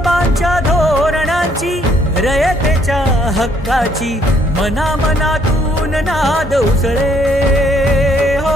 बाबांच्या धोरणांची, रयतेच्या हक्काची मनामनातून नाद उसळे हो.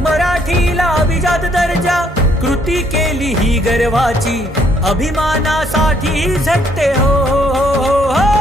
मराठीला अभिजात दर्जा, कृती केली ही गर्वाची, अभिमानासाठी झटते हो, हो, हो.